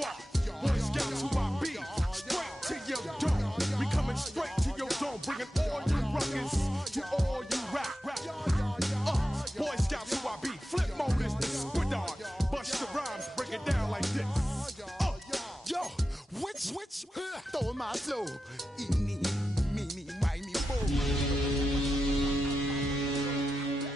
what? Boy Scouts who I be. Straight to your dome. We coming straight to your dome. Bringing all you ruckus to all you rap. Boy Scouts who I be. Flip mode is the squid on. Bust the rhymes, break it down like this. Yo, which, throw my flow. Me, why me, boom.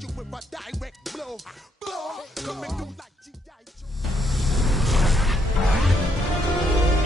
You with a direct blow. Coming through like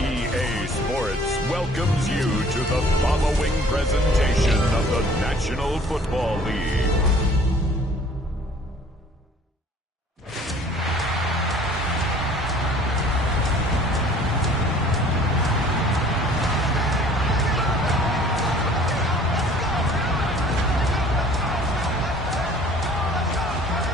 EA Sports welcomes you to the following presentation of the National Football League.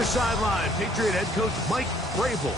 Sideline, Patriot head coach Mike Vrabel.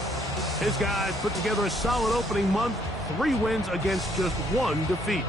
His guys put together a solid opening month, 3 wins against just 1 defeat.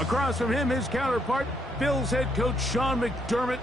Across from him, his counterpart, Bills head coach Sean McDermott.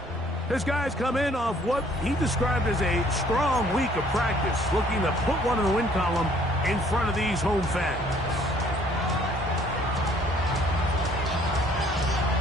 His guys come in off what he described as a strong week of practice, looking to put one in the win column in front of these home fans.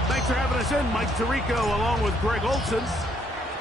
Thanks for having us in, Mike Tirico, along with Greg Olson.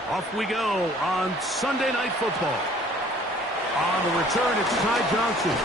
Off we go on Sunday Night Football. On the return, it's Ty Johnson.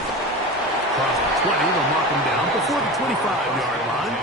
Across the 20, they'll mark him down before the 25-yard line.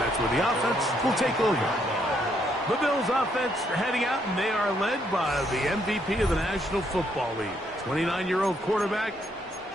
That's where the offense will take over. The Bills offense heading out, and they are led by the MVP of the National Football League, 29-year-old quarterback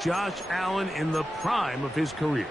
Josh Allen in the prime of his career.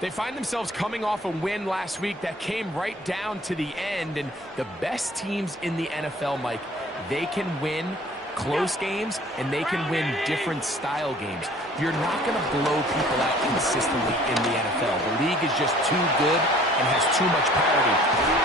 They find themselves coming off a win last week that came right down to the end, and the best teams in the NFL, Mike, they can win close games, and they can win different style games. You're not going to blow people out consistently in the NFL. The league is just too good and has too much parity.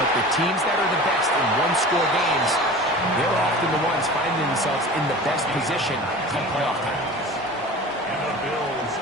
But the teams that are the best in one-score games, they're often the ones finding themselves in the best position come playoff time. And the Bills,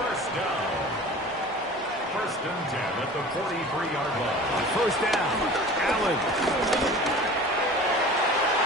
first down. First and 10 at the 43-yard line. On first down, Allen.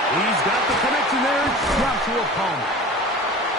He's got the connection there, Joshua Palmer.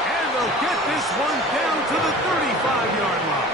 And they'll get this one down to the 35-yard line.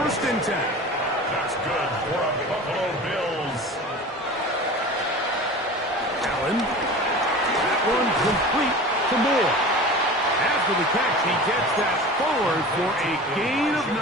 First and 10. That's good for a Buffalo Bills. Allen. That one complete to Moore. After the catch, he gets that forward for a gain of 9.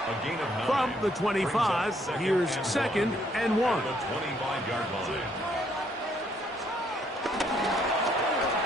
A gain of 9. From the 25, here's second and 1. The 25-yard line.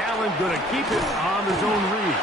Allen going to keep it on his own read.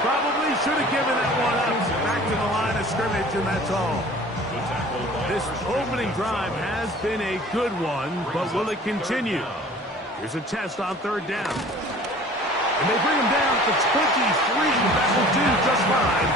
Probably should have given that one up. Back to the line of scrimmage, and that's all. This opening drive has been a good one, but will it continue? Here's a test on third down. And they bring him down to 23. That will do just fine.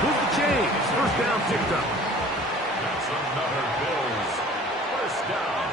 Move the chains. First down picked up. That's another Bills. First down.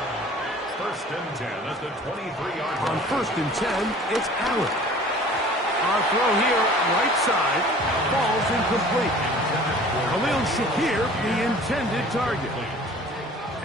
First and 10 at the 23-yard line. On first and 10, it's Allen. Our throw here, right side, falls incomplete. Khalil Shakir, the intended target.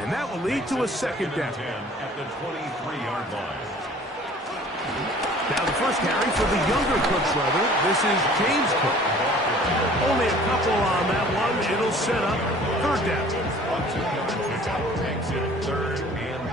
And that will lead to a second down. At the 23-yard line. Now the first carry for the younger Cooks, rather. This is James Cook. Only a couple on that one. It'll set up third down. Makes it 3rd and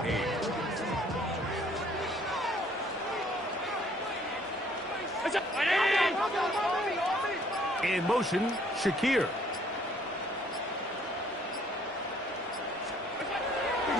8. In motion, Shakir.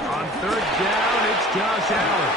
On third down, it's Josh Allen.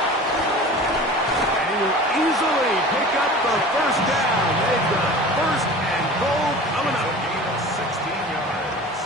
And he will easily pick up the first down. They've got first and goal coming up. A gain of 16 yards.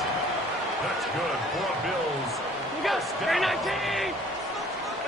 That's good for Bills.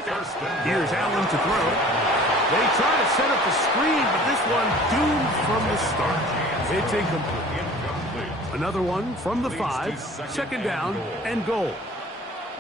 First down. Here's Allen to throw. They try to set up the screen, but this one doomed from the start. It's incomplete. Another one from the 5. Second down and goal.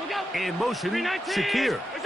Look out, In motion, Shakir. And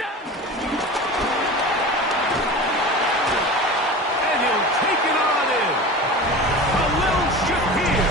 he'll take it on in. Khalil Shakir.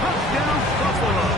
Touchdown, Buffalo.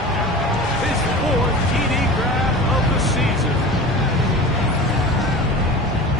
His 4th TD grab of the season.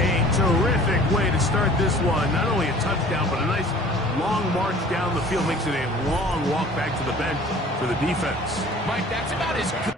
A terrific way to start this one. Not only a touchdown, but a nice long march down the field. Makes it a long walk back to the bench for the defense. Mike, that's about as good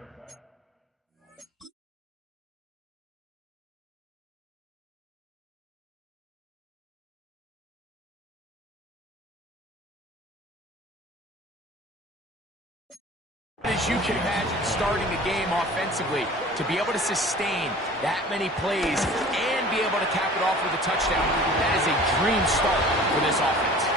as you can imagine starting a game offensively. To be able to sustain that many plays and be able to cap it off with a touchdown, that is a dream start for this offense.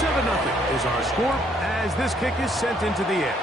7-0 is our score as this kick is sent into the air.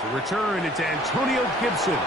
To return, it's Antonio Gibson.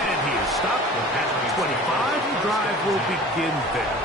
And he is stopped at the 25. The drive will begin there.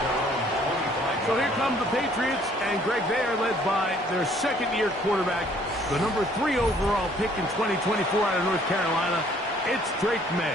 So here come the Patriots, and Greg, they are led by their second-year quarterback, the number 3 overall pick in 2024 out of North Carolina. It's Drake May.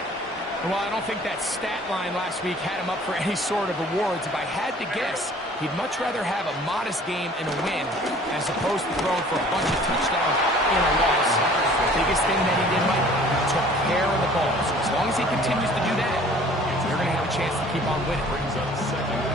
Well, I don't think that stat line last week had him up for any sort of awards. If I had to guess, he'd much rather have a modest game and a win as opposed to throwing for a bunch of touchdowns in a loss. The biggest thing that he did, Mike, he took care of the ball. So as long as he continues to do that, you're going to have a chance to keep on winning. Brings up 2nd and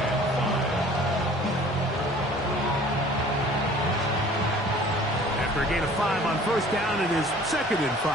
5. After a gain of 5 on first down, it is 2nd and 5.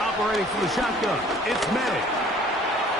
Operating from the shotgun, it's May.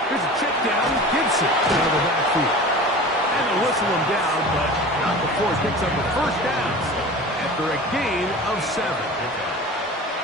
Here's a check down, Gibson out of the backfield. And they'll whistle him down, but not before he picks up a first down after a gain of 7.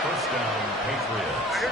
First down, Patriots.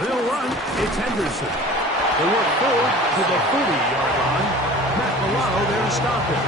They'll run, it's Henderson. They work forward to the 40-yard line. Matt Milano there to stop him.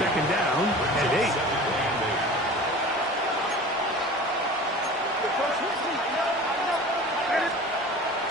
2nd down and 8.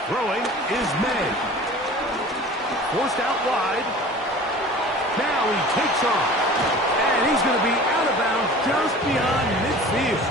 Throwing is May. Forced out wide. Now he takes off. And he's going to be out of bounds just beyond midfield.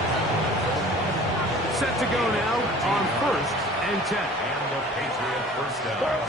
Set to go now on 1st and 10. And the Patriot first down.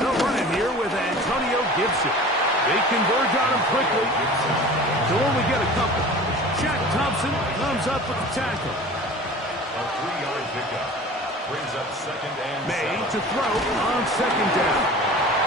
They'll run it here with Antonio Gibson. They converge on him quickly. They'll only get a couple. Shaq Thompson comes up with the tackle. A 3-yard pickup. Brings up 2nd and 7. May to throw on 2nd down.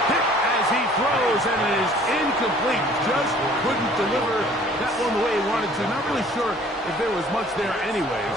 Hit as he throws, and it is incomplete. Just couldn't deliver that one the way he wanted to. Not really sure if there was much there anyways.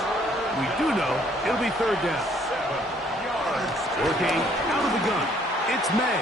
We do know it'll be 3rd down. 7 yards. Working out of the gun. It's May.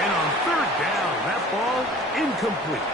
And on 3rd down, that ball incomplete.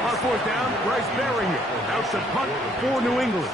On 4th down, Bryce Berringer out to punt for New England.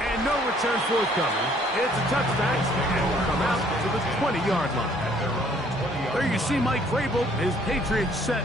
And no return forthcoming. It's a touchback, and will come out to the 20-yard line. There you see Mike Vrabel, his Patriots set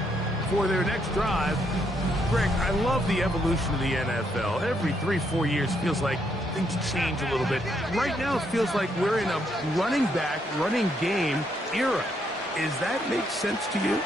for their next drive. Greg, I love the evolution of the NFL. Every 3-4 years feels like things change a little bit. Right now it feels like we're in a running back, running game era. Does that make sense to you?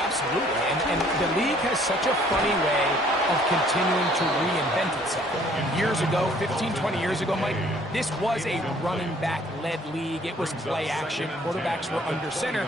Absolutely. And the league has such a funny way of continuing to reinvent itself. Years ago, 15, 20 years ago, Mike, this was a running back-led league. It was play action. Quarterbacks were under center.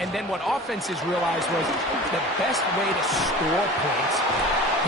And then what offenses realized was the best way to score points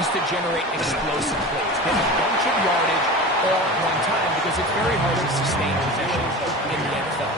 is to generate explosive plays. Get a bunch of yardage all at one time because it's very hard to sustain possession in the NFL.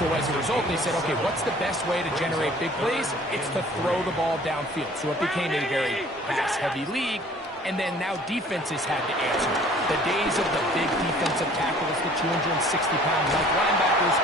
So as a result, they said, okay, what's the best way to generate big plays? It's to throw the ball downfield. So it became a very pass-heavy league. And then now defenses had to answer. The days of the big defensive tackles, the 260-pound like linebackers,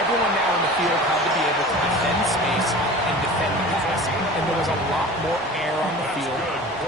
everyone now in the field had to be able to defend space and defend the pass. And there was a lot more air on the field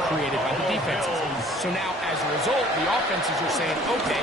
created by the defenses. So now, as a result, the offenses are saying, okay,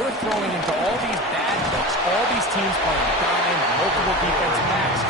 we're throwing into all these bad looks, all these teams playing dime, multiple defensive backs.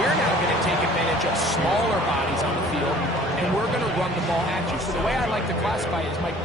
We're now going to take advantage of smaller bodies on the field, and and we're going to run the ball at you. So the way I like to classify it is, Mike,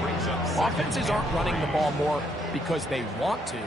offenses aren't running the ball more because they want to.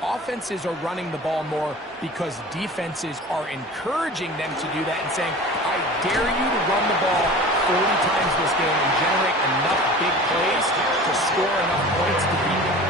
Offenses are running the ball more because defenses are encouraging them to do that and saying, I dare you to run the ball 40 times this game and generate enough big plays to score enough points to beat them.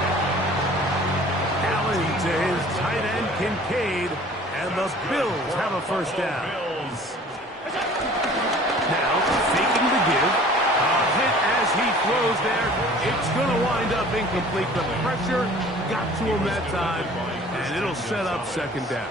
Allen to his tight end, Kincaid, and the Bills have a first down. Now, faking the give. A hit as he throws there. It's going to wind up incomplete. The pressure got to him that time, and it'll set up second down.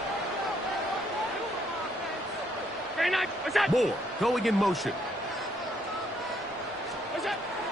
Moore going in motion.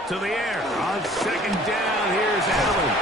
To the air on second down. Here's Allen.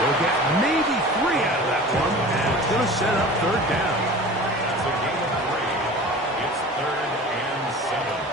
They'll get maybe 3 out of that one, and it's going to set up third down. That's a game of 3. It's 3rd and 7.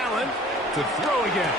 Allen to throw again.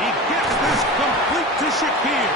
He gets this complete to Shakir.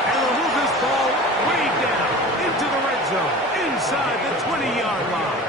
And they'll move this ball way down into the red zone, inside the 20-yard line.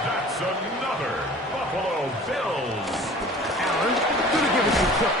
That's another Buffalo Bills. Allen going to give it to Cook.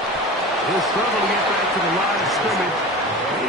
He'll struggle to get back to the line of scrimmage.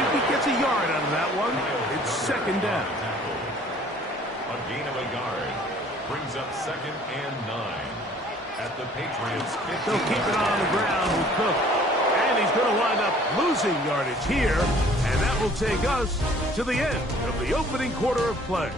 If he gets a yard out of that one, it's second down. A gain of a yard brings up 2nd and 9 at the Patriots 50. They'll keep it on the ground with Cook. And he's going to wind up losing yardage here. And that will take us to the end of the opening quarter of play.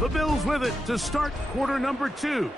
The Bills with it to start quarter number 2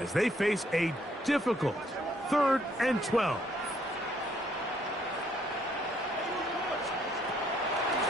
as they face a difficult 3rd and 12.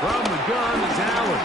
From the gun is Allen.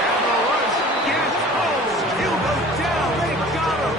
And the rush gets home. He'll go down. They got him.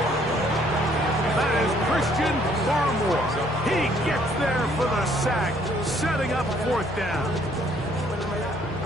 That is Christian Barmore. He gets there for the sack, setting up 4th down.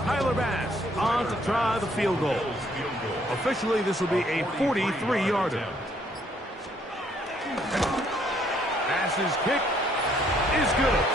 Tyler Bass on to try the field goal. Officially, this will be a 43-yarder. Bass's kick is good.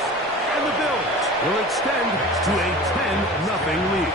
And the Bills will extend to a 10-0 lead.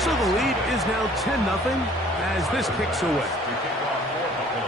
So the lead is now 10-0 as this kicks away.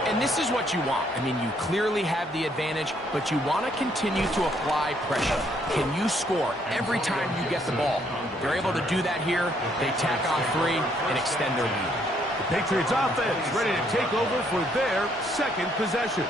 And this is what you want. I mean, you clearly have the advantage, but you want to continue to apply pressure. Can you score every time you get the ball? They're able to do that here. They tack on 3 and extend their lead. The Patriots offense ready to take over for their second possession.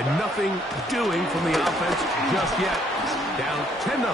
And nothing doing from the offense just yet. Down 10-0.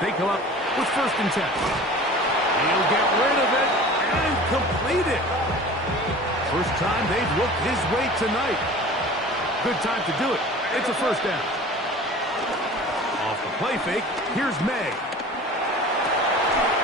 They come up with 1st and 10. He'll get rid of it and complete it. First time they've looked his way tonight. Good time to do it. It's a first down. Off the play fake, here's May.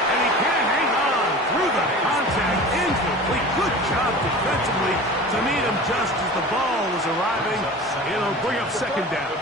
And he can't hang on through the contact. Incomplete. Good job defensively to meet him just as the ball was arriving. It'll bring up second down.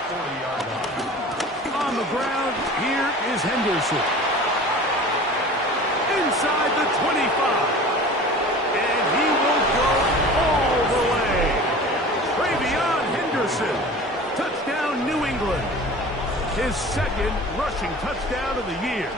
On the ground, here is Henderson. Inside the 25. And he will go all the way. Travion Henderson. Touchdown, New England. His 2nd rushing touchdown of the year.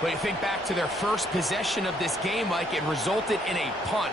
But you think back to their first possession of this game, Mike, it resulted in a punt.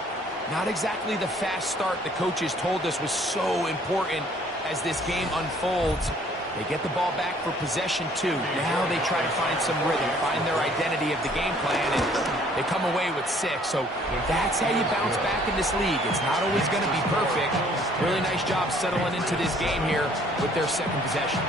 Not exactly the fast start the coaches told us was so important as this game unfolds. They get the ball back for possession 2. Now they try to find some rhythm, find their identity of the game plan, and they come away with 6. So that's how you bounce back in this league. It's not always going to be perfect. Really nice job settling into this game here with their 2nd possession.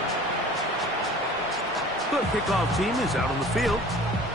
The kickoff team is out on the field,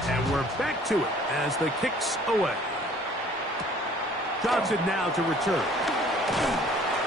and we're back to it as the kick's away. Johnson now to return.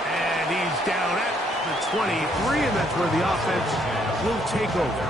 And he's down at the 23, and that's where the offense will take over.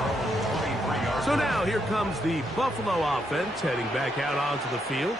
So now here comes the Buffalo offense heading back out onto the field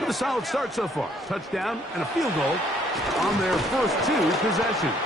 with a solid start so far. Touchdown and a field goal on their first 2 possessions.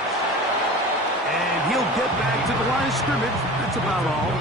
And he'll get back to the line of scrimmage. That's about all.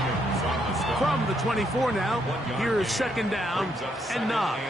From the 24 now, here is second down and 9.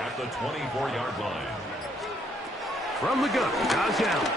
At the 24-yard line. From the gun, Josh Allen.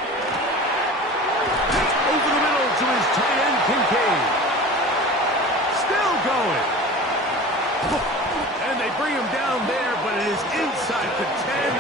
Over the middle to his tight end, Kincaid. Still going. And they bring him down there, but it is inside the 10.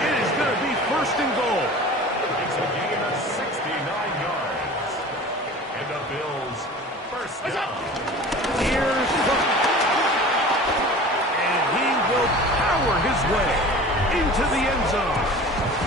It is going to be first and goal. It's a gain of 69 yards. And the Bills first down. Here's Cook. And he will power his way into the end zone.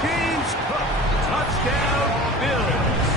James Cook, touchdown, Bills.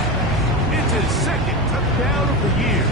It's his second touchdown of the year.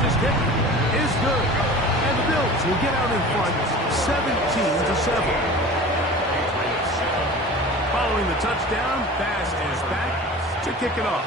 His kick is good. And the Bills will get out in front 17-7. Following the touchdown, Bass is back to kick it off.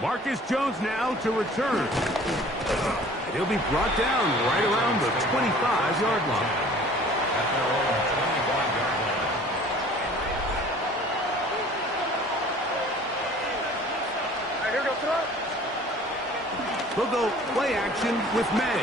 Marcus Jones now to return. He'll be brought down right around the 25-yard line. At their own 25-yard line. Here we go, throw. They'll go play action with May.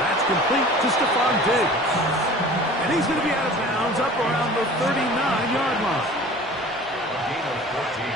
That's complete to Stephon Diggs. And he's going to be out of bounds up around the 39-yard line. A gain of 14.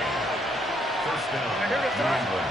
First down. New England.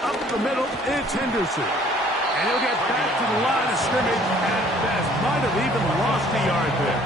Up the middle, it's Henderson. And he'll get back to the line of scrimmage at best. Might have even lost a yard there.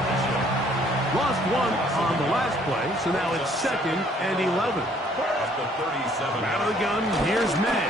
Lost one on the last play, so now it's 2nd and 11. At the 37. Out of the gun, here's May.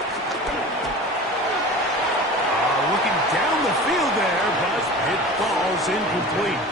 Looking down the field there, but it falls incomplete.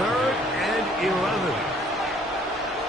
3rd and 11.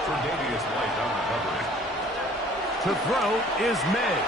Tre'Davious White on the coverage. To throw is May.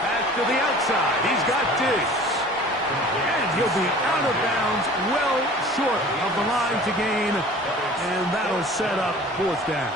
Back to the outside. He's got Diggs. And he'll be out of bounds, well short of the line to gain. And that'll set up 4th down.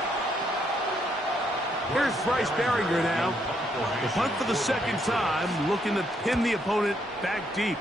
Here's Bryce Behringer now. The punt for the 2nd time, looking to pin the opponent back deep.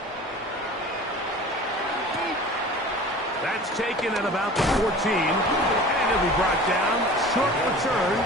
That's taken at about the 14. And he'll be brought down. Short return.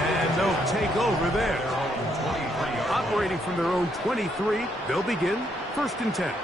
And they'll take over there. Operating from their own 23, they'll begin 1st and 10.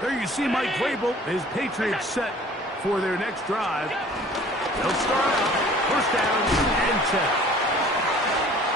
There you see Mike Vrabel, his Patriots set for their next drive. They'll start out 1st down and 10.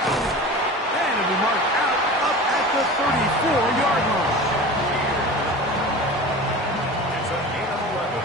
And it'll be marked out up at the 34-yard line. It's a gain of 11.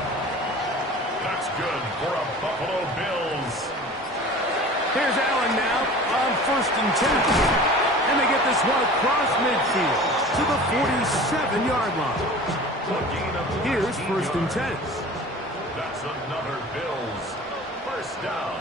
That's good for a Buffalo Bills. Here's Allen now on 1st and 10. And they get this one across midfield to the 47-yard line. Here's 1st and 10. That's another Bills. First down.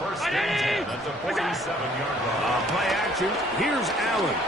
1st and 10 at the 47-yard line. Play action. Here's Allen.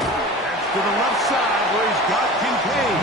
That's to the left side where he's got Kincaid.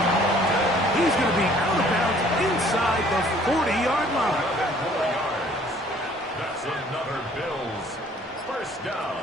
He's going to be out of bounds inside the 40-yard line. 4 yards. That's another Bills. First down.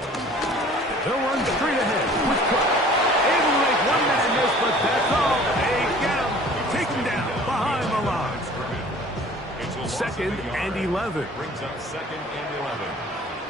They'll run straight ahead with Cook. Able to make one man miss, but that's all. They get him. Take him down behind the line. 2nd and 11. Brings up 2nd and 11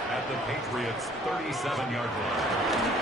at the Patriots' 37-yard line.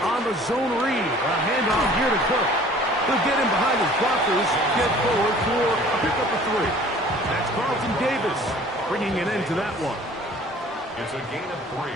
On the zone read, a handoff here to Cook. He'll get him behind his blockers, get forward for a pickup of 3. That's Carlton Davis bringing an end to that one. It's a gain of 3.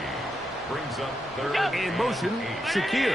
Brings up 3rd. In motion, Shakir.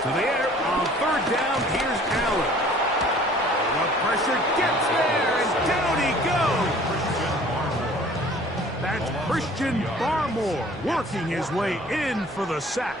To the air on 3rd down, here's Allen. The pressure gets there, and down he goes. That's Christian Barmore working his way in for the sack.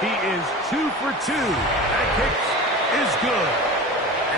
He is 2 for 2. That kick is good.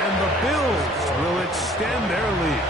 And the Bills will extend their lead.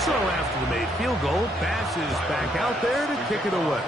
So after the made field goal, Bass is back out there to kick it away.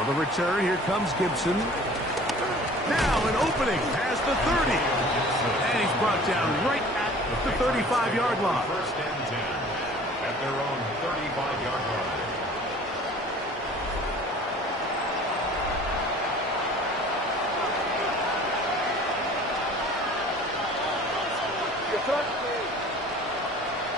On the return, here comes Gibson. Now an opening past the 30. And he's brought down right at the 35-yard line. 1st and 10 at their own 35-yard line.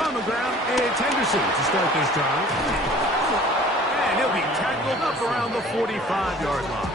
On the ground, it's Henderson to start this drive. And And he'll be tackled up around the 45-yard line.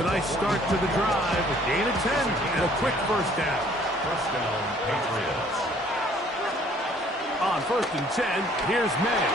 A nice start to the drive. A gain of 10 and a quick first down. First down, Patriots. On 1st and 10, here's May.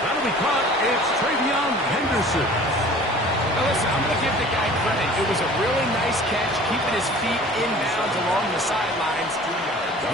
That'll be caught. It's Travion Henderson. Now listen, I'm going to give the guy credit. It was a really nice catch, keeping his feet in bounds along the sidelines.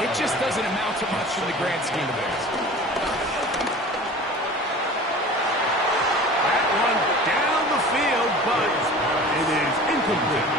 It just doesn't amount to much in the grand scheme of things. That one down the field, but it is incomplete.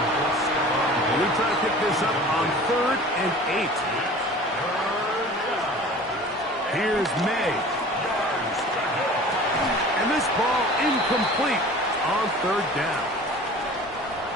We try to pick this up on 3rd and 8. Here's May. And this ball incomplete on 3rd down.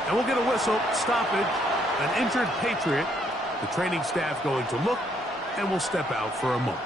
And we'll get a whistle, stoppage, an injured Patriot. The training staff going to look, and we'll step out for a moment.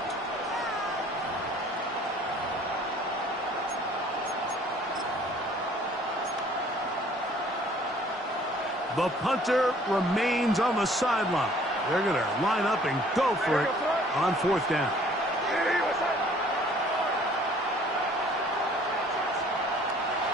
The punter remains on the sideline. They're going to line up and go for it on 4th down.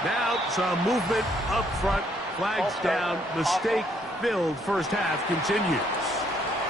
Now some movement up front. Flags down. Mistake-filled first half continues.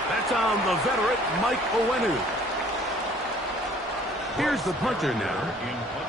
That's on the veteran, Mike Owenu. Here's the punter now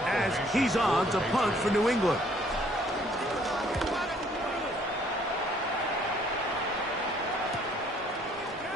as he's on to punt for New England.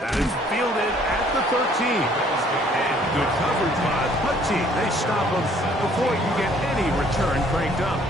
That is fielded at the 13. And good coverage by the punt team. They stop him before he can get any return cranked up.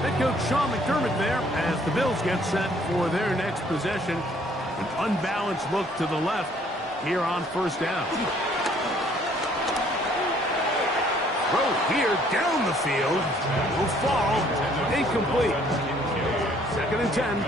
Head coach Sean McDermott there as the Bills get set for their next possession. An unbalanced look to the left here on 1st down. Throw here down the field. Will fall. Incomplete. 2nd and 10.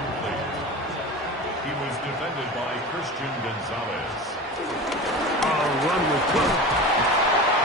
He was defended by Christian Gonzalez. Run with Cook.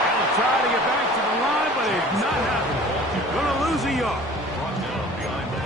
They'll try to get back to the line, but it's not happening. Gonna lose a yard.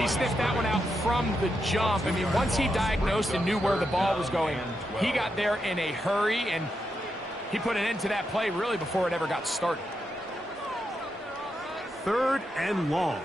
He sniffed that one out from the jump. I mean, once he diagnosed and knew where the ball was going, he got there in a hurry, and he put an end to that play really before it ever got started. 3rd and long.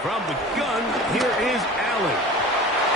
From the gun, here is Allen.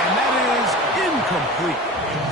And that is incomplete.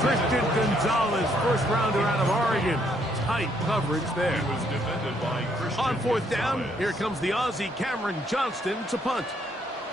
Christian Gonzalez, first rounder out of Oregon. Tight coverage there. He was defended by Christian On 4th down, Gonzalez. here comes the Aussie Cameron Johnston to punt.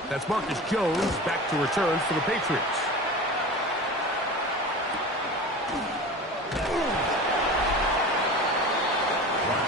That's Marcus Jones back to return for the Patriots.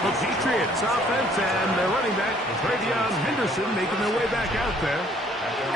The Patriots offense and their running back, Travion Henderson, making their way back out there.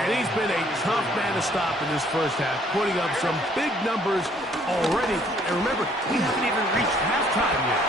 And he's been a tough man to stop in this first half, putting up some big numbers already. And remember, he hasn't even reached halftime yet.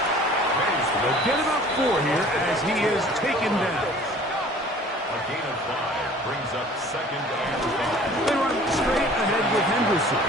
They'll get about 4 here as he is taken down. A gain of 5 brings up 2nd and 5. They run straight ahead with Henderson.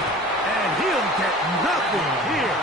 And he'll get nothing here.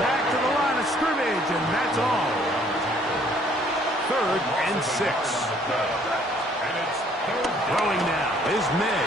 Back to the line of scrimmage, and that's all. 3rd and 6. And it's 3rd down. Throwing now is May.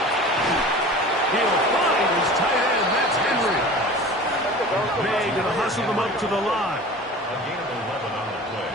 He'll find his tight end. That's Henry. May going to hustle them up to the line. A gain of 11 on the play.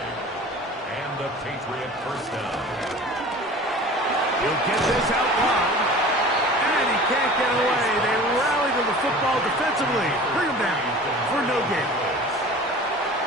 And the Patriot first down. He'll get this out wide. And he can't get away. They rally to the football defensively. Bring him down for no gain.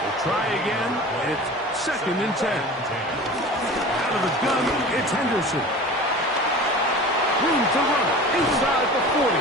We'll try again. It's 2nd and 10. Out of the gun, it's Henderson. Room to run inside the 40.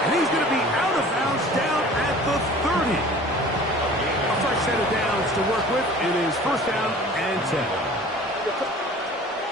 And he's going to be out of bounds down at the 30. A fresh set of downs to work with. It is 1st down and 10.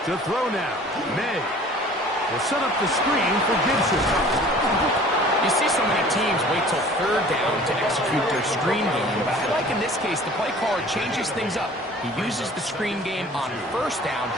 To throw now, May will set up the screen for Gibson. You see so many teams wait till 3rd down to execute their screen game, but I like in this case the play caller changes things up. He uses the screen game on 1st down,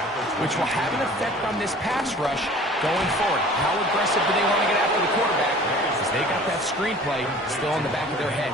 which will have an effect on this pass rush going forward. How aggressive do they want to get after the quarterback? Because they got that screen play still in the back of their head.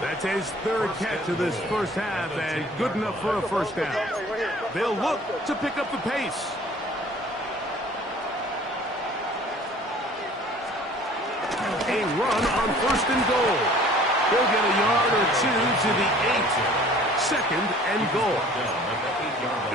That's his 3rd catch of this first half, and good enough for a 1st down. They'll look to pick up the pace. A run on 1st and goal. He'll get a yard or two to the 8. Second and goal.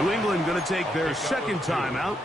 New England going to take their second timeout.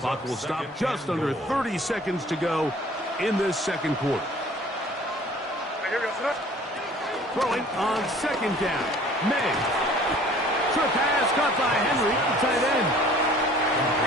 Clock will stop just under 30 seconds to go in this second quarter. Throwing on second down. May. Short pass caught by Henry, the tight end.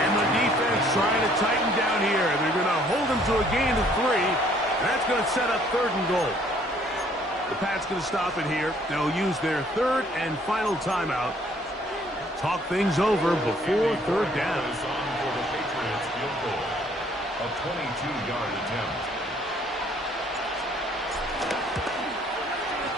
And the defense trying to tighten down here. They're going to hold him to a gain of 3. That's going to set up third and goal. The Pats going to stop it here. They'll use their third and final timeout. Talk things over before third down. For the Patriots field goal. A 22-yard attempt.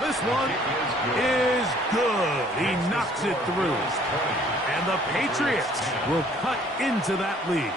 This one is good. He knocks it through. And the Patriots will cut into that lead.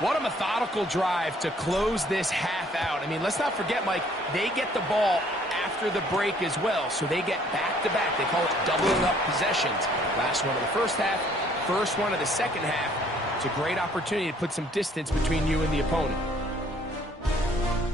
What a methodical drive to close this half out. I mean, let's not forget, Mike, they get the ball after the break as well, so they get back-to-back. They call it doubling up possessions. Last one of the first half, first one of the second half. It's a great opportunity to put some distance between you and the opponent.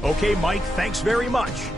Okay, Mike, thanks very much.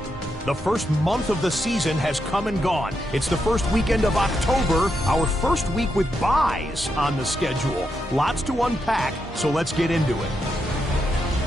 The first month of the season has come and gone. It's the first weekend of October, our first week with byes on the schedule. Lots to unpack, so let's get into it.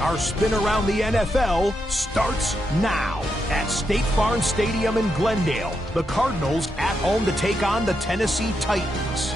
Our spin around the NFL starts now at State Farm Stadium in Glendale. The Cardinals at home to take on the Tennessee Titans.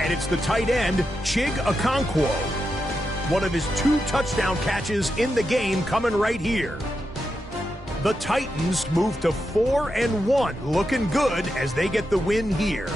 And it's the tight end, Chig Okonkwo. One of his 2 touchdown catches in the game coming right here. The Titans move to 4-1, looking good as they get the win here.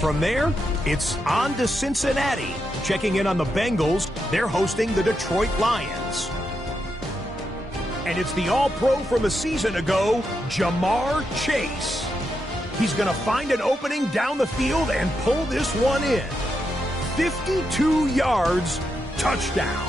From there, it's on to Cincinnati. Checking in on the Bengals, they're hosting the Detroit Lions. And it's the All-Pro from a season ago, Jamar Chase. He's going to find an opening down the field and pull this one in. 52 yards, touchdown.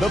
The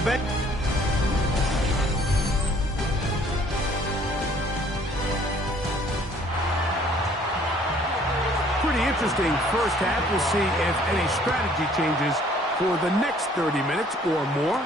Pretty interesting first half. We'll see if any strategy changes for the next 30 minutes or more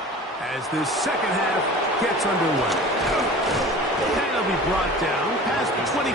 as this second half gets underway. And it'll be brought down past the 25.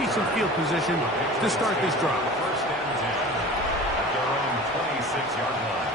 Decent field position to start this drive. First and 10 at their own 26-yard line.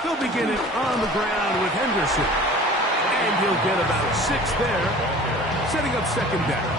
They'll begin it on the ground with Henderson. And he'll get about 6 there, setting up second down.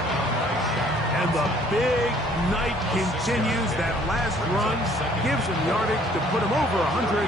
And the big night continues. That last run gives him yardage to put him over 100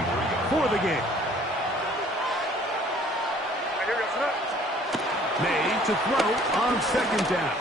for the game. May to throw on second down.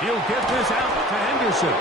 He'll get this out to Henderson.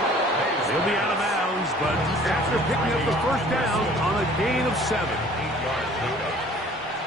He'll be out of bounds, but after picking up the first down on a gain of 7. 8-yard pickup.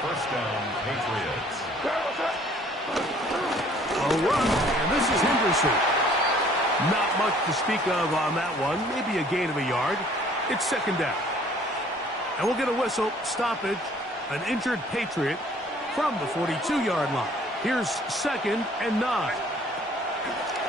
First down, Patriots. A run, and this is Henderson. Not much to speak of on that one. Maybe a gain of a yard. It's second down. And we'll get a whistle, stoppage, an injured Patriot from the 42-yard line. Here's second and 9.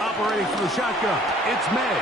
Operating from the shotgun, it's May.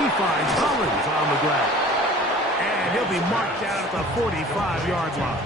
He finds Collins on the ground. And he'll be marked down at the 45-yard line.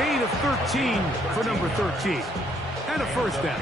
Gain of 13 for number 13. And a first down.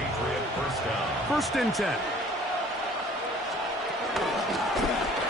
First and 10.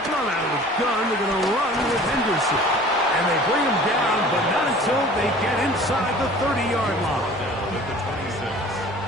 Thrown out of the gun. They're going to run with Henderson. And they bring him down, but not until they get inside the 30-yard line.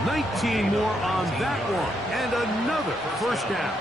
19 more on that one. And another first down.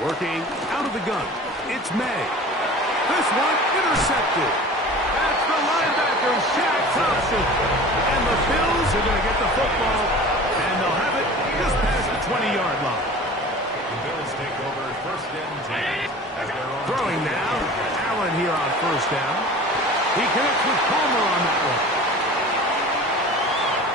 Working out of the gun. It's May. This one intercepted. That's the linebacker, Shaq Thompson. And the Bills are going to get the football, and they'll have it just past the 20-yard line. The Bills take over first and 10. Throwing now. Allen here on first down. He connects with Palmer on that one.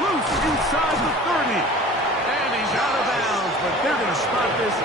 Loose inside the 30. And he's out of bounds, but they're going to stop this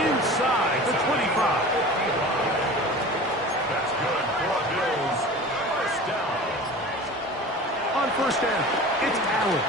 inside the 25. That's good for Bills. First down. On first down, it's Allen.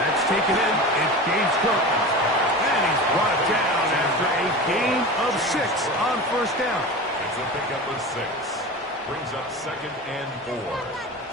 That's taken in. It's James Cook. And he's brought down after a gain of 6 on first down. It's a pickup of 6. Brings up 2nd and 4.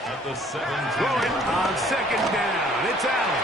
At the 17. Throwing on 2nd down. It's Allen.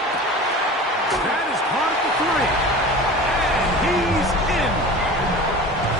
That is caught at the 3. And he's in.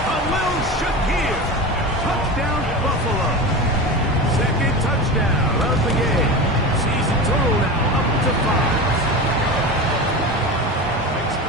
Khalil Shakir. Touchdown, Buffalo. 2nd touchdown of the game. Season total now up to 5.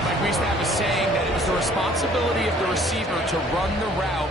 Like we used to have a saying that it was the responsibility of the receiver to run the route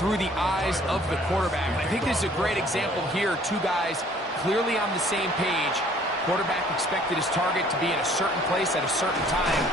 through the eyes of the quarterback. And I think this is a great example here. 2 guys clearly on the same page. Quarterback expected his target to be in a certain place at a certain time.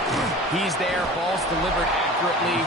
He's there, ball's delivered accurately.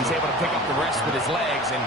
He's able to pick up the rest with his legs, and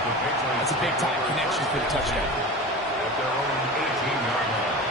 that's a big-time connection for the touchdown. At their own 18-yard line.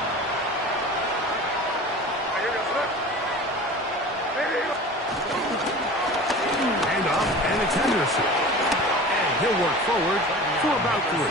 Hand off, and it's Henderson. And he'll work forward for about 3.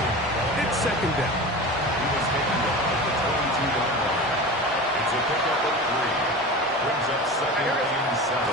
It's 2nd down. He was taken down at the 22-yard line. It's a pickup of 3. Brings up 2nd and 7.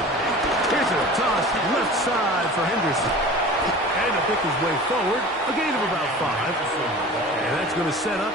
Here's a toss left side for Henderson. And to pick his way forward, a gain of about 5. And that's going to set up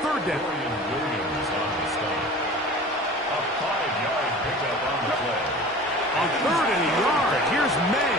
3rd down. Williams on the stop. A 5-yard pickup on the play. On 3rd and a yard, here's May.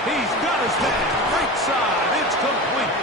He's got his man. Right side, it's complete.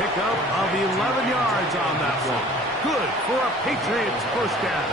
Pickup of 11 yards on that one. Good for a Patriots 1st down.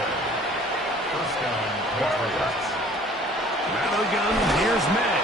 1st down, Patriots. Madigan, here's May.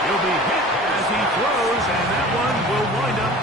He'll be hit as he throws, and that one will wind up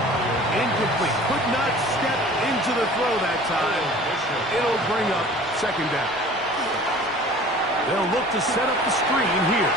incomplete. Could not step into the throw that time. It'll bring up 2nd down. They'll look to set up the screen here.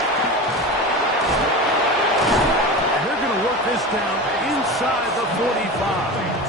And they're going to work this down inside the 45.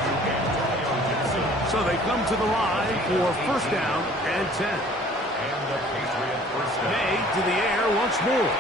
So they come to the line for 1st down and 10. And the Patriot 1st down. May to the air once more.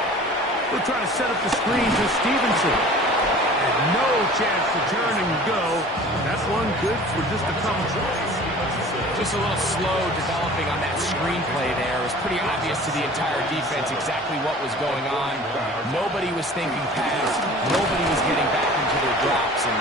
They'll try to set up the screen to Stevenson. And no chance to turn and go. That one good for just a couple tries. Just a little slow developing on that screenplay there. It was pretty obvious to the entire defense exactly what was going on. Nobody was thinking pass. Nobody was getting back into their drops, and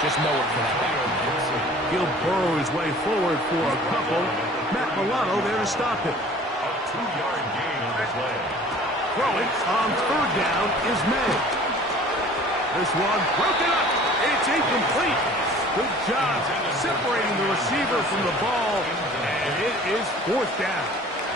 just nowhere for that back. He'll burrow his way forward for a couple. Matt Milano there to stop him. A 2-yard gain on the play. Throwing on 3rd down is May. This one broken up. It's incomplete. Good job separating the receiver from the ball, and it is 4th down.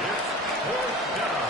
It's 4th down.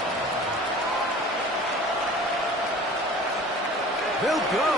They'll go.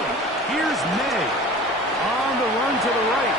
Here's May. On the run to the right.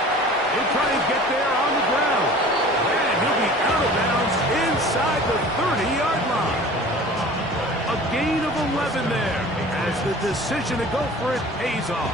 He'll try and get there on the ground. And he'll be out of bounds inside the 30-yard line. A gain of 11 there as the decision to go for it pays off.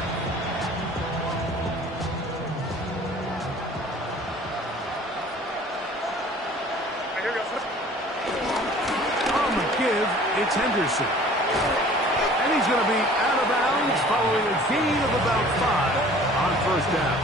On the give, it's Henderson. And he's going to be out of bounds following a gain of about 5 on 1st down.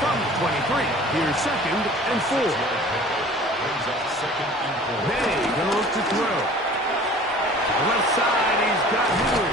From 23, here's 2nd and 4. Brings up 2nd and 4. May going to look to throw. To the left side, he's got Henry.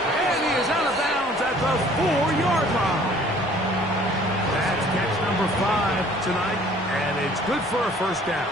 And he is out of bounds at the 4-yard line. That's catch number 5 tonight, and it's good for a 1st down.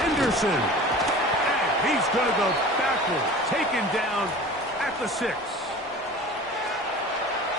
Henderson. And he's going to go backwards, taken down at the 6.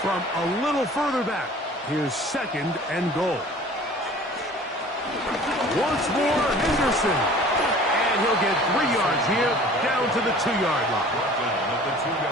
From a little further back, here's 2nd and goal. Once more, Henderson. And he'll get 3 yards here, down to the 2-yard line.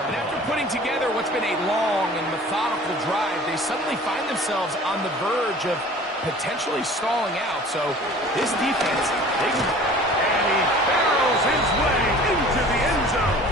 And after putting together what's been a long and methodical drive, they suddenly find themselves on the verge of potentially stalling out. So this defense, and he barrels his way into the end zone.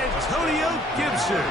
Antonio Gibson.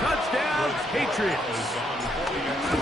Touchdown, Patriots.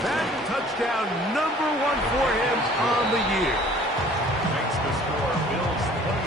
That touchdown number 1 for him on the year.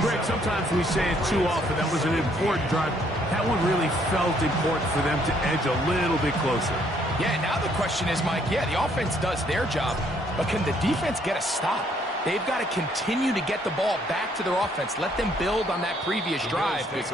Greg, sometimes we say it too often. That was an important drive. That one really felt important for them to edge a little bit closer. Yeah, now the question is, Mike, the offense does their job, but can the defense get a stop? they've got to continue to get the ball back to their offense. Let them build on that previous drive, because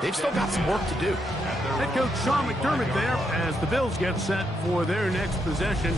they've still got some work to do. Head coach Sean McDermott there as the Bills get set for their next possession.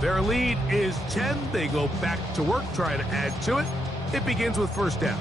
Their lead is 10. They go back to work, try to add to it. It begins with first down.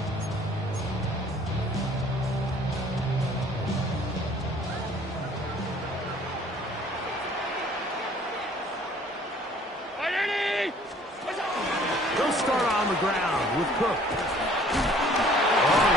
They'll start on the ground with Cook. Oh,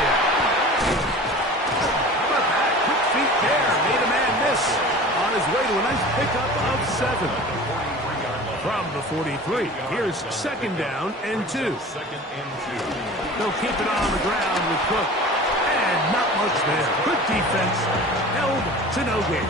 yeah. How about that? Quick feet there. Made a man miss on his way to a nice pickup of 7. From the 43, here's second down and 2. They'll keep it on the ground with Cook. And not much there. Good defense. Held to no gain.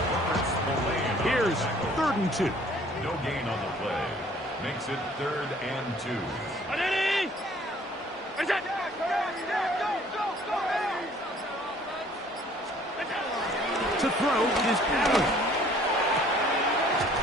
Here's 3rd and 2. No gain on the play. Makes it 3rd and 2. To throw is Allen.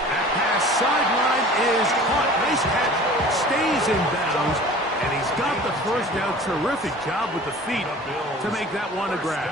That pass sideline is caught. Nice catch. Stays in bounds. And he's got the first down. Terrific job with the feet to make that one a grab.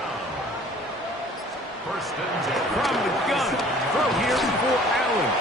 First and 10. From the gun. Throw here for Allen.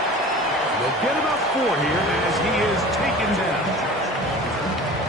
They'll get about 4 here as he is taken down.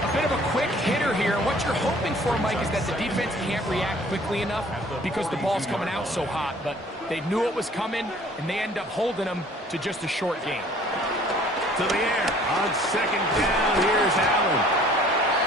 A bit of a quick hitter here. What you're hoping for, Mike, is that the defense can't react quickly enough because the ball's coming out so hot. But they knew it was coming, and they end up holding them to just a short gain. To the air on second down. Here's Allen.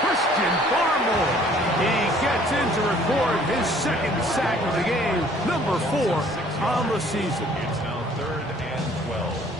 Christian Barmore. He gets in to record his 2nd sack of the game. Number 4 on the season. It's now 3rd and 12.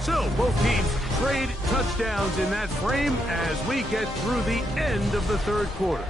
So both teams trade touchdowns in that frame as we get through the end of the 3rd quarter.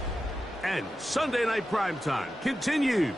And Sunday Night Primetime continues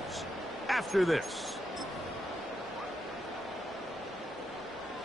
after this.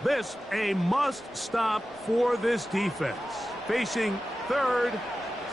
This a must-stop for this defense, facing 3rd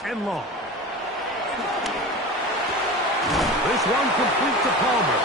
and long. This one complete to Palmer.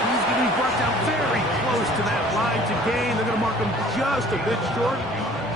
He's going to be brought down very close to that line to gain. They're going to mark him just a bit short.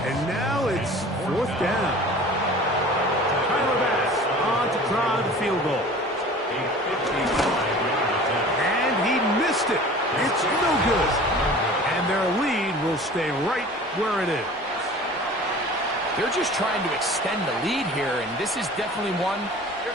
And now it's 4th down. Tyler Bass on to try the field goal. And he missed it. It's no good. And their lead will stay right where it is. They're just trying to extend the lead here, and this is definitely one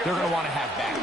they're going to want to have back.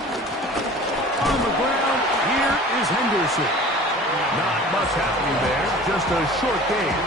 On the ground, here is Henderson. Not much happening there, just a short game.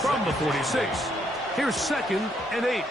From the 46, here's 2nd and 8.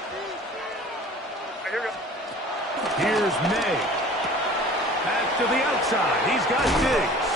Here's May. Back to the outside, he's got Diggs.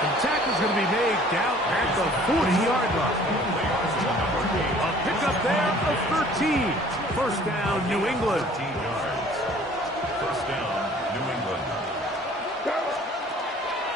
The tackle's going to be made down at the 40-yard line. A pickup there of 13. First down, New England. 13 yards. First down, New England.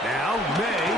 Now May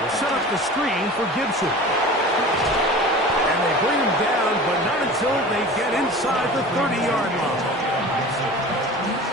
will set up the screen for Gibson. And they bring him down, but not until they get inside the 30-yard line.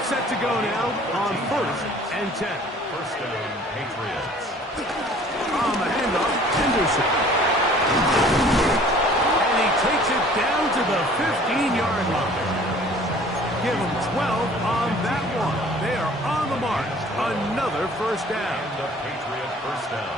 Set to go now on 1st and 10. First down, Patriots. On the handoff, Henderson. And he takes it down to the 15-yard line. Give him 12 on that one. They are on the march. Another first down. And a Patriot first down.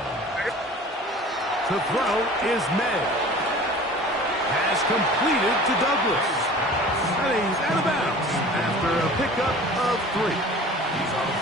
To throw is May. Pass completed to Douglas. And he's out of bounds after a pickup of 3.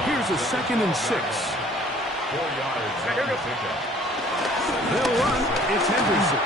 Here's a 2nd and 6. 4 yards on the pickup. They'll run. It's Henderson.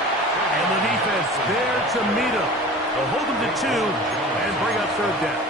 And the defense there to meet him. They'll hold him to 2 and bring up 3rd down.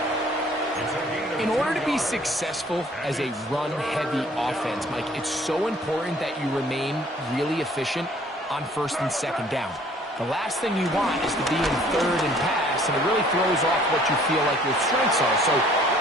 In order to be successful as a run-heavy offense, Mike, it's so important that you remain really efficient on 1st and 2nd down. The last thing you want is to be in 3rd and pass, and it really throws off what you feel like your strengths are. So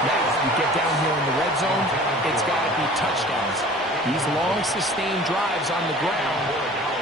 now you get down here in the red zone, it's got to be touchdowns. These long, sustained drives on the ground,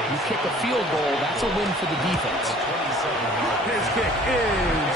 you kick a field goal, that's a win for the defense. His kick is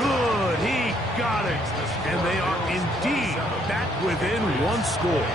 good. He got it. And they are indeed back within 1 score.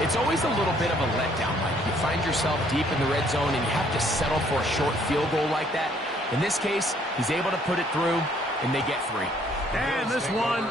It's always a little bit of a letdown, Mike. You find yourself deep in the red zone, and you have to settle for a short field goal like that. In this case, he's able to put it through, and they get 3. And this one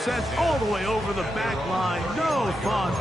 sent all the way over the back line. No thought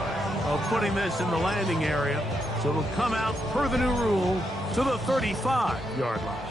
of putting this in the landing area. So it'll come out, per the new rule, to the 35-yard line.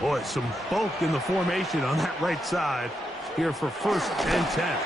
Boy, some bulk in the formation on that right side here for 1st and 10.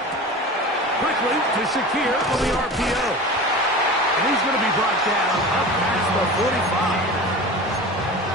Quickly to Shakir on the RPO. And he's going to be brought down up past the 45.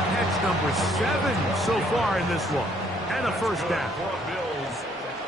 Catch number 7 so far in this one. And a 1st down.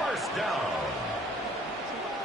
First down.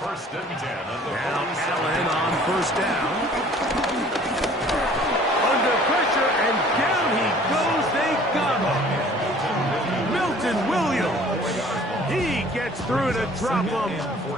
1st and 10. Now Allen on 1st down. Under pressure, and down he goes. They got him. Milton Williams. He gets through to drop him,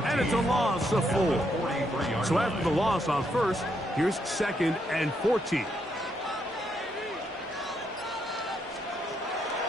and it's a loss of 4. So after the loss on 1st, here's 2nd and 14.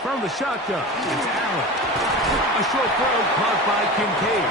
From the shotgun, it's Allen. A short throw caught by Kincaid.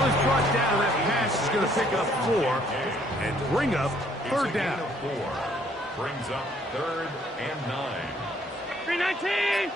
Was brought down. That pass is going to pick up 4 and bring up 3rd down. 4 brings up 3rd and 9. 319.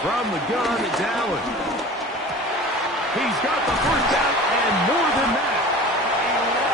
From the gun, it's Allen. He's got the 1st down and more than that.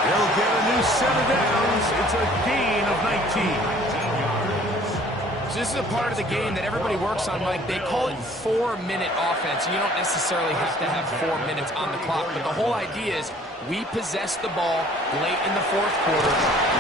He'll get a new set of downs. It's a gain of 19. So this is a part of the game that everybody works on, Mike. They call it 4-minute offense. You don't necessarily have to have 4 minutes on the clock, but the whole idea is we possess the ball late in the 4th quarter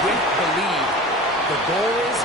with the lead. The goal is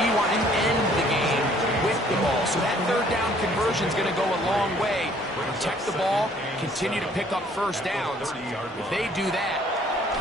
we want to end the game with the ball. So that 3rd down conversion is going to go a long way. Protect the ball, continue to pick up 1st downs. If they do that,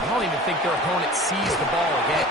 I don't even think their opponent sees the ball again.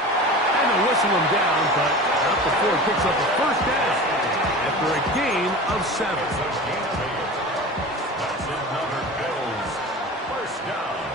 And they'll whistle him down, but not before he picks up a 1st down after a gain of 7. That's another Bills. 1st down.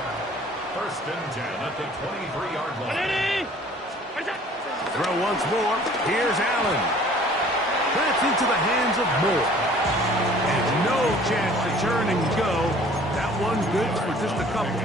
1st and 10 at the 23-yard line. Throw once more. Here's Allen. That's into the hands of Moore. And no chance to turn and go. That one good for just a couple.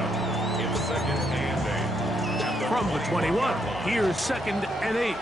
It's 2nd and 8. From the 21, here's 2nd and 8.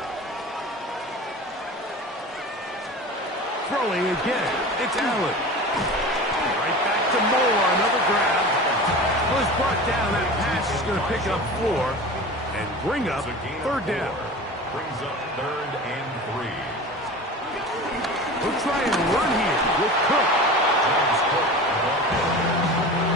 Throwing again, it's Allen. Right back to Moore, another grab. Was brought down, that pass is going to pick up 4 and bring up 3rd down. Brings up 3rd and 3. We'll try and run here with Cook.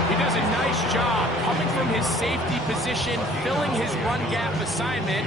He does a nice job coming from his safety position, filling his run gap assignment.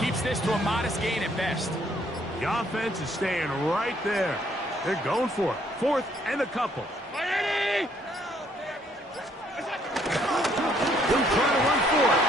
Keeps this to a modest gain at best. The offense is staying right there. They're going for it. 4th and a couple. He'll try to run for it.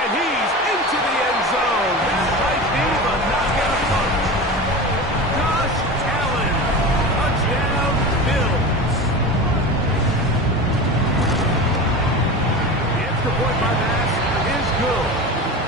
And he's into the end zone. That might be the knockout punt. Josh Allen. Touchdown, Bills. The extra point by Bass is good.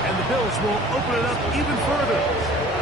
And the Bills will open it up even further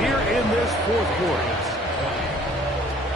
here in this 4th quarter.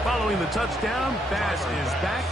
Following the touchdown, Bass is back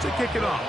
to kick it off.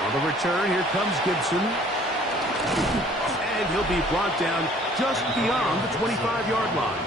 On the return, here comes Gibson. And he'll be brought down just beyond the 25-yard line.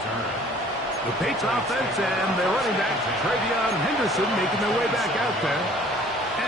The Patriots offense and their running back, Travion Henderson, making their way back out there.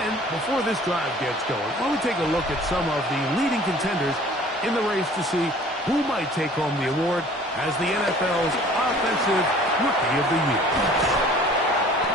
And before this drive gets going, why don't we take a look at some of the leading contenders in the race to see who might take home the award as the NFL's Offensive Rookie of the Year.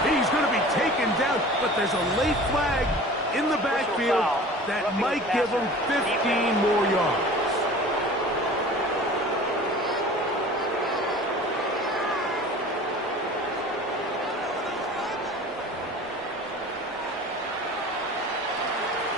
He's going to be taken down, but there's a late flag in the backfield that might give him 15 more yards.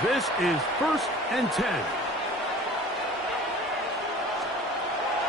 This is 1st and 10.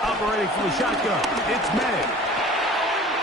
Operating from the shotgun, it's May.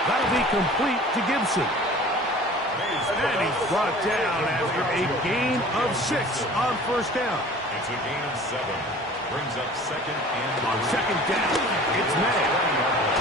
That'll be complete to Gibson. And he's brought down after a gain of 6 on 1st down. It's a gain of 7. Brings up 2nd and On 2nd down, it's May.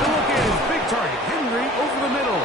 The look is big target, Henry over the middle.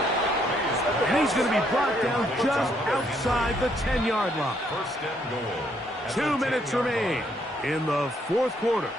And he's going to be brought down just outside the 10-yard line. First and goal. 2 minutes remain in the fourth quarter.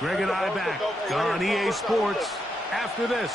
Greg and I back on EA Sports after this.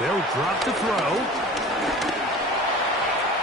They'll drop to throw.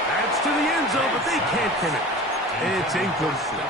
That's to the end zone, but they can't connect. It's incomplete.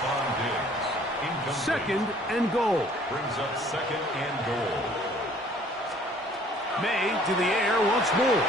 Second and goal. Brings up second and goal. May to the air once more.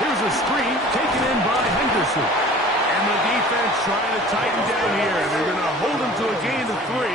Here's a screen taken in by Henderson. And the defense trying to tighten down here. They're going to hold him to a gain of 3.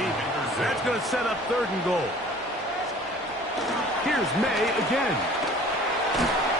That's going to set up third and goal. Here's May again.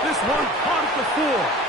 This one caught at the 4.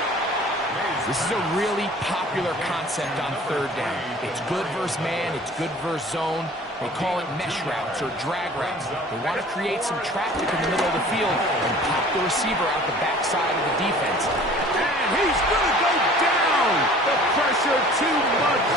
This is a really popular concept on third down. It's good versus man. It's good versus zone. They call it mesh routes or drag routes. They want to create some traffic in the middle of the field and pop the receiver out the backside of the defense. And he's going to go down. The pressure too much.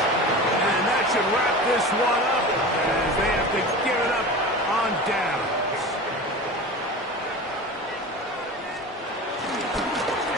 And that should wrap this one up as they have to give it up on downs.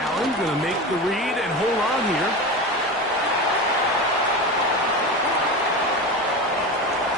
Allen going to make the read and hold on here.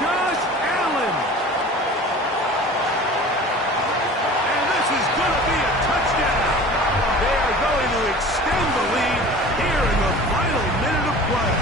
Josh Allen. And this is going to be a touchdown. They are going to extend the lead here in the final minute of play.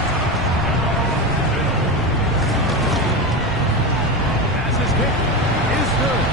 As his kick is good.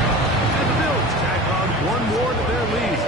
And the Bills tack on one more to their lead.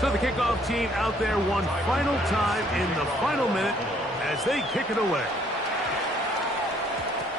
So the kickoff team out there one final time in the final minute as they kick it away.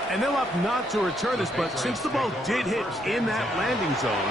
And they'll opt not to return this, but since the ball did hit in that landing zone,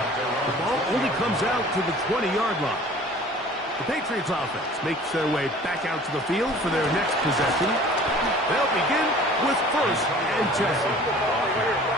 the ball only comes out to the 20-yard line. The Patriots offense makes their way back out to the field for their next possession. They'll begin with first and 10.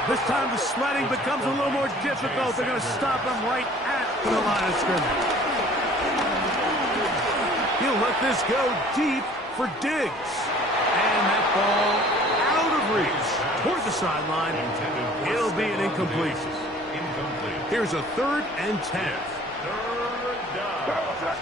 This time the sledding becomes a little more difficult. They're going to stop him right at the line of scrimmage. He'll let this go deep for Diggs. And that ball out of reach toward the sideline. It'll be an incompletion. Here's a third and 10. Third down and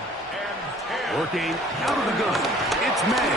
10. Working out of the gun. It's May.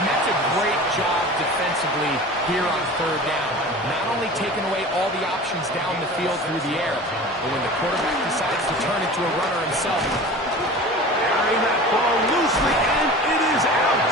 And that's a great job defensively here on third down. Not only taking away all the options down the field through the air, but when the quarterback decides to turn into a runner himself. Carrying that ball loosely, and it is out.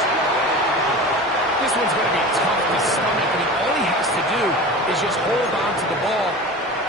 This one's going to be tough to stomach. I mean, all he has to do is just hold on to the ball,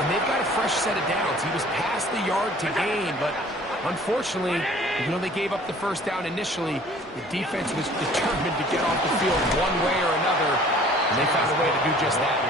and they've got a fresh set of downs. He was past the yard to gain, but unfortunately, even though they gave up the first down initially, the defense was determined to get off the field one way or another, and they found a way to do just that.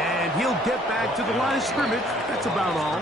And he'll get back to the line of scrimmage. That's about all.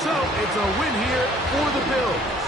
So it's a win here for the Bills.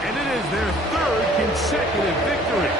And it is their third consecutive victory.